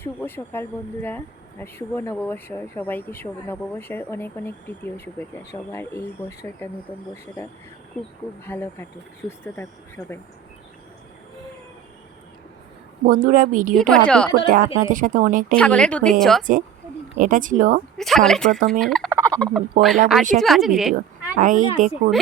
শুভ সকাল বন্ধুরা, আর শুভ নববর্ষ। সবাইকে শুভ নববর্ষের অনেক অনেক প্রীতি ও শুভেচ্ছা। সবার এই বর্ষটা, নতুন বর্ষটা খুব খুব ভালো কাটুক, সুস্থ থাকুক সবাই। বন্ধুরা, ভিডিওটা আপলোড করতে আপনাদের সাথে অনেকটাই লেট হয়ে যাচ্ছে। এটা ছিল সাল প্রথমের পয়লা বৈশাখের ভিডিও। আর এই দেখুন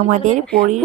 আমাদের পরীর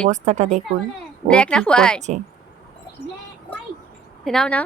অবস্থাটা দেখুন, ও কি করছে। নাও নাও,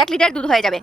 1 লিটার দুধ হয়ে যাবে।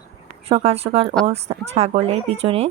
সকাল সকাল ও ছাগলের পিছনে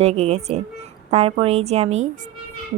লেগে গেছে। তারপর এই যে আমি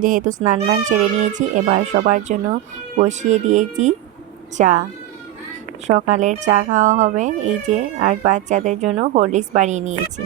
যেহেতু স্নান সেরে নিয়েছি, এবার সবার জন্য বসিয়ে দিয়েছি চা। সকালের চা খাওয়া হবে এই যে, আর বাচ্চাদের জন্য হরলিক্স বানিয়ে নিয়েছি।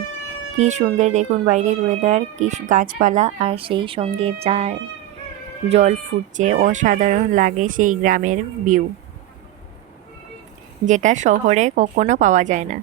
কি সুন্দর দেখুন বাইরের ওয়েদার, কি গাছপালা, আর সেই সঙ্গে চা জল ফুটছে। অসাধারণ লাগে সেই গ্রামের ভিউ, যেটা শহরে কখনো পাওয়া যায় না।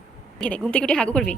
ঘুম থেকে উঠে হাগু করবি।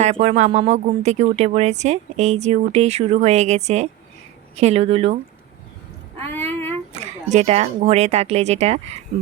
তারপর মামামা ঘুম থেকে উঠে পড়েছে। এই যে উঠেই শুরু হয়ে গেছে খেলুদুলু, যেটা ঘরে থাকলে, যেটা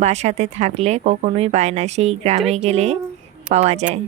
বাসাতে থাকলে কখনোই পায় না, সেই গ্রামে গেলে পাওয়া যায়।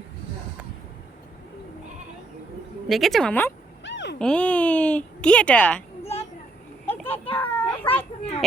দেখেছো মামা? কি এটা?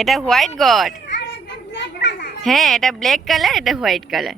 এটা হোয়াইট গড। হ্যাঁ, এটা ব্ল্যাক কালার, এটা হোয়াইট কালার।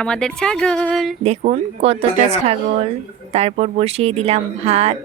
আমাদের ছাগল দেখুন, কতটা ছাগল। তারপর বসিয়ে দিলাম ভাত।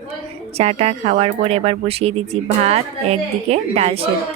চাটা খাওয়ার পর এবার বসিয়ে দিচ্ছি ভাত, একদিকে ডাল সেদ্ধ।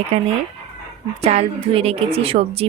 এখানে চাল ধুয়ে রেখেছি, সবজি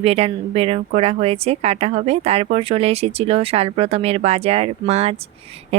বেরন করা হয়েছে, কাটা হবে। তারপর চলে এসেছিল সাল প্রথমের বাজার, মাছ।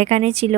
এখানে ছিল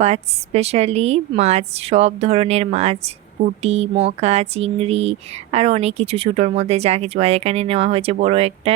5 স্পেশালি মাছ, সব ধরনের মাছ, পুঁটি, মকা, চিংড়ি, আর অনেক কিছু ছোটোর মধ্যে যা কিছু। আর এখানে নেওয়া হয়েছে বড় একটা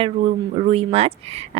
রুই মাছ।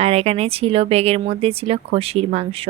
আর এখানে ছিল ব্যাগের মধ্যে ছিল খসির মাংস।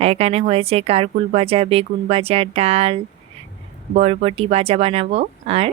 আর এখানে হয়েছে কারকুল ভাজা, বেগুন ভাজা, ডাল, বরবটি ভাজা বানাবো, আর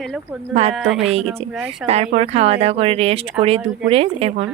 ভাত তো হয়ে গেছে। তারপর খাওয়া দাওয়া করে রেস্ট করে দুপুরে এখন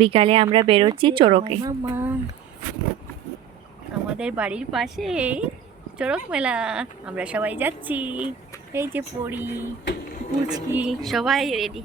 বিকালে আমরা বেরোচ্ছি চড়কে। আমাদের বাড়ির পাশেই চড়ক মেলা, আমরা সবাই যাচ্ছি। এই যে পড়ি, পুচকি, সবাই রেডি।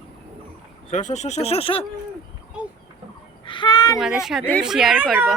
তোমাদের সাথে শেয়ার করব,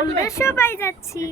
আমরা সবাই যাচ্ছি।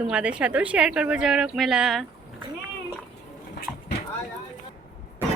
তোমাদের সাথেও শেয়ার করবো চড়ক মেলা।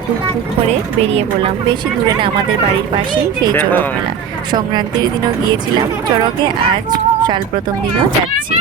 টুকটুক করে বেরিয়ে পড়লাম, বেশি দূরে না, আমাদের বাড়ির পাশেই সেই চড়ক মেলা। সংক্রান্তির দিনও গিয়েছিলাম চড়কে, আজ সাল প্রথম দিনও যাচ্ছি।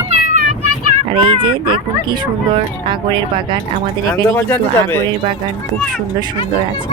আর এই যে দেখুন কি সুন্দর আগরের বাগান। আমাদের এখানে কিন্তু আগরের বাগান খুব সুন্দর সুন্দর আছে।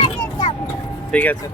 ঠিক আছে,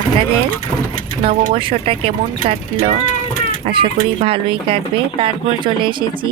আপনাদের নববর্ষটা কেমন কাটলো? আশা করি ভালোই কাটবে। তারপর চলে এসেছি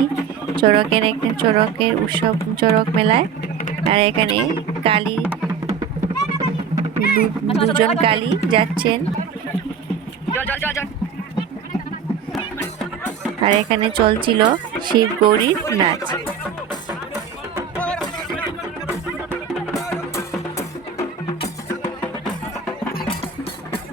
চড়কের উৎসব, চড়ক মেলায়। আর এখানে কালী, দুজন কালী যাচ্ছেন। আর এখানে চলছিল শিব গৌরীর নাচ।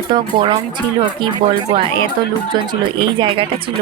এত গরম ছিল কি বলবো, এত লোকজন ছিল। এই জায়গাটা ছিল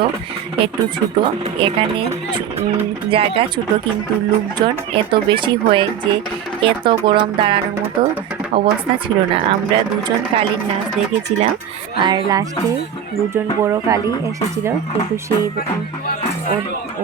একটু ছোট, এখানে জায়গা ছোট, কিন্তু লোকজন এত বেশি হয়ে যে এত গরম দাঁড়ানোর মতো অবস্থা ছিল না। আমরা দুজন কালীর নাচ দেখেছিলাম, আর লাস্টে দুজন বড় কালী এসেছিল, কিন্তু সেই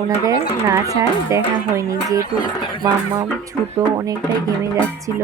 ওনাদের নাচ আর দেখা হয়নি, যেহেতু মাম্মাম ছোট, অনেকটাই ঘেমে যাচ্ছিল,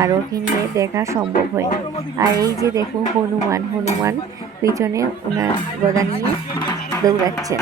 আর ওকে নিয়ে দেখা সম্ভব হয়নি। আর এই যে দেখুন হনুমান পিছনে ওনার গদা নিয়ে দৌড়াচ্ছেন।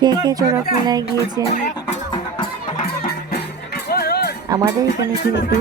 কে কে চড়ক মেলায় গিয়েছেন? আমাদের এখানে কিন্তু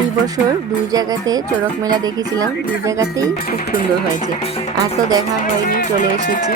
এই বছর 2 জায়গাতে চড়ক মেলা দেখেছিলাম, 2 জায়গাতেই খুব সুন্দর হয়েছে। আর তো দেখা হয়নি, চলে এসেছি।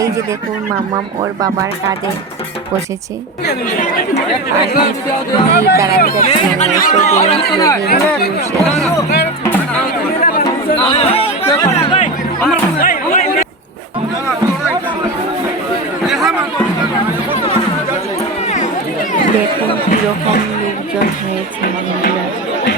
এই যে দেখুন মাম্মাম ওর বাবার কাঁধে বসেছে। আর তার আমি যাচ্ছি দেখুন কিরকম লোকজন হয়েছে।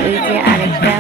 এই যে আরেকটা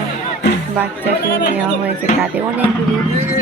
বাচ্চাকে নেওয়া হয়েছে কাঁধে, অনেকগুলি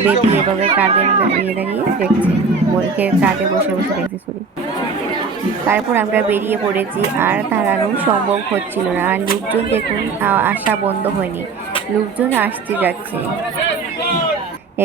বেবি এভাবে কাঁধে দাঁড়িয়ে দাঁড়িয়ে দেখছে, কাঁধে বসে বসে দেখছে সরি। তারপর আমরা বেরিয়ে পড়েছি, আর দাঁড়ানো সম্ভব হচ্ছিল না। আর লোকজন দেখুন আসা বন্ধ হয়নি, লোকজন আসতে যাচ্ছে,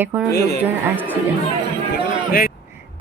এখনো লোকজন আসছিল।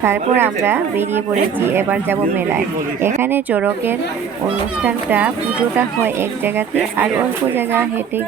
তারপর আমরা বেরিয়ে পড়েছি, এবার যাব মেলায়। এখানে চড়কের অনুষ্ঠানটা পুজোটা হয় এক জায়গাতে, আর অল্প জায়গা হেঁটে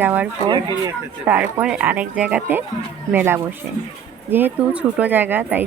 যাওয়ার পর তারপর আরেক জায়গাতে মেলা বসে। যেহেতু ছোট জায়গা তাই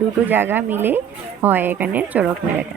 দুটো জায়গা মিলে হয় এখানে চড়ক মেলাটা।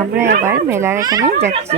আমরা এবার মেলার এখানে যাচ্ছি।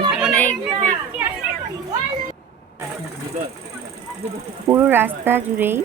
পুরো রাস্তা জুড়েই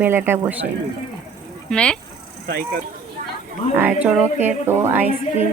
মেলাটা বসে। আর চড়কের তো আইসক্রিম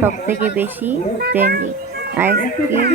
সব থেকে বেশি ট্রেন্ডিং। আইসক্রিম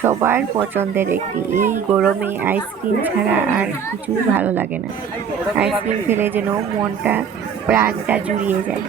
সবার পছন্দের একটি। এই গরমে আইসক্রিম ছাড়া আর কিছুই ভালো লাগে না। আইসক্রিম খেলে যেন মনটা প্রাণটা জুড়িয়ে যায়।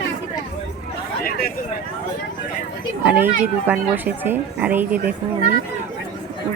আর এই যে দোকান বসেছে, আর এই যে দেখুন উনি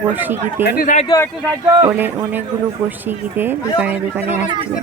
বর্ষি গীতে অনেকগুলো বর্ষি গীতে দোকানে দোকানে আসছে।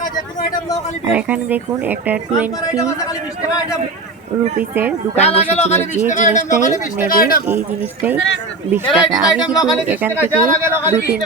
আর এখানে দেখুন একটা 20 রুপিসের দোকান বসেছিল, যে জিনিসটাই নেবে এই জিনিসটাই 20 টাকা। আমি কিন্তু এখান থেকে তিন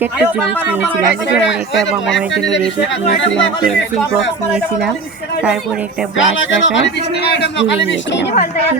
চারটে জিনিস নিয়েছিলাম, যেমন একটা মামামের জন্য রেবিট নিয়েছিলাম, পেন্সিল বক্স নিয়েছিলাম, তারপরে একটা ব্রাশ রাখার ঝুড়ি নিয়েছিলাম।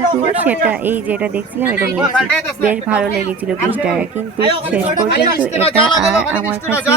কিন্তু সেটা এই যেটা দেখছিলাম এটা নিয়েছি, বেশ ভালো লেগেছিল 20 টাকা, কিন্তু শেষ পর্যন্ত এটা আর আমার কাছে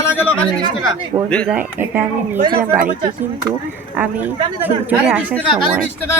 বন্ধুরা এটা আমি নিয়েছিলাম বাড়িতে। কিন্তু আমি শিলচরে আসার সময়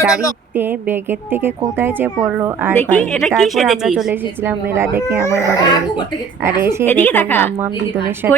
গাড়িতে ব্যাগের থেকে কোথায় যে পড়লো আর তারপর আমরা চলে এসেছিলাম মেলা দেখে আমার বাবার বাড়িতে। আর এসে দেখলাম মাম্মাম দিদনের সাথে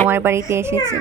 আমার বাড়িতে এসেছে।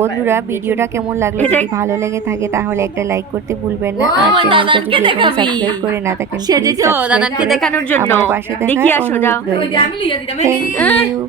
বন্ধুরা ভিডিওটা কেমন লাগলো, যদি ভালো লেগে থাকে তাহলে একটা লাইক করতে ভুলবেন না, আর চ্যানেলটা যদি এখনো সাবস্ক্রাইব করে না থাকেন আমার পাশে থাকার অনুরোধ রইল। Thank you.